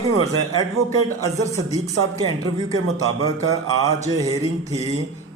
अस्सलाम वालेकुम। एडवोकेट अजहर सदीक साहब के इंटरव्यू के मुताबिक आज हेयरिंग थी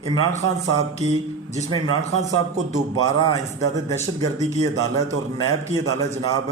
इमरान खान साहब की, जिसमें इमरान खान साहब को दोबारा इंसदाद दहशत गर्दी की अदालत और नैब की अदालत जनाब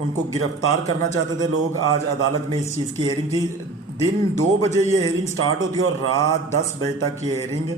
उनको गिरफ्तार करना चाहते थे लोग। आज अदालत में इस चीज़ की हेयरिंग थी। दिन 2 बजे ये हेयरिंग स्टार्ट होती है और रात 10 बजे तक ये हेयरिंग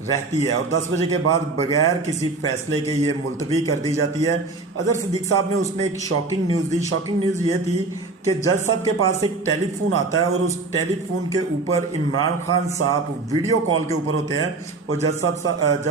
रहती है और 10 बजे के बाद बगैर किसी फैसले के ये मुलतवी कर दी जाती है। अजहर सदीक साहब ने उसमें एक शॉकिंग न्यूज़ दी। शॉकिंग न्यूज़ ये थी कि जज साहब के पास एक टेलीफोन आता है और उस टेलीफोन के ऊपर इमरान खान साहब वीडियो कॉल के ऊपर होते हैं और जज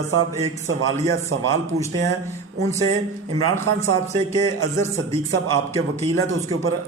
साहब एक सवालिया सवाल पूछते हैं उनसे, इमरान खान साहब से, कि अजहर सदीक साहब आपके वकील है। तो उसके ऊपर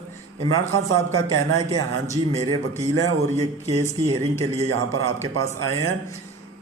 इमरान खान साहब का कहना है कि हाँ जी मेरे वकील हैं और ये केस की हेयरिंग के लिए यहाँ पर आपके पास आए हैं।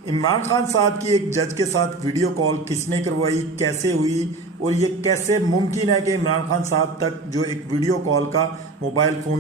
इमरान खान साहब की एक जज के साथ वीडियो कॉल किसने करवाई, कैसे हुई और ये कैसे मुमकिन है कि इमरान खान साहब तक जो एक वीडियो कॉल का मोबाइल फ़ोन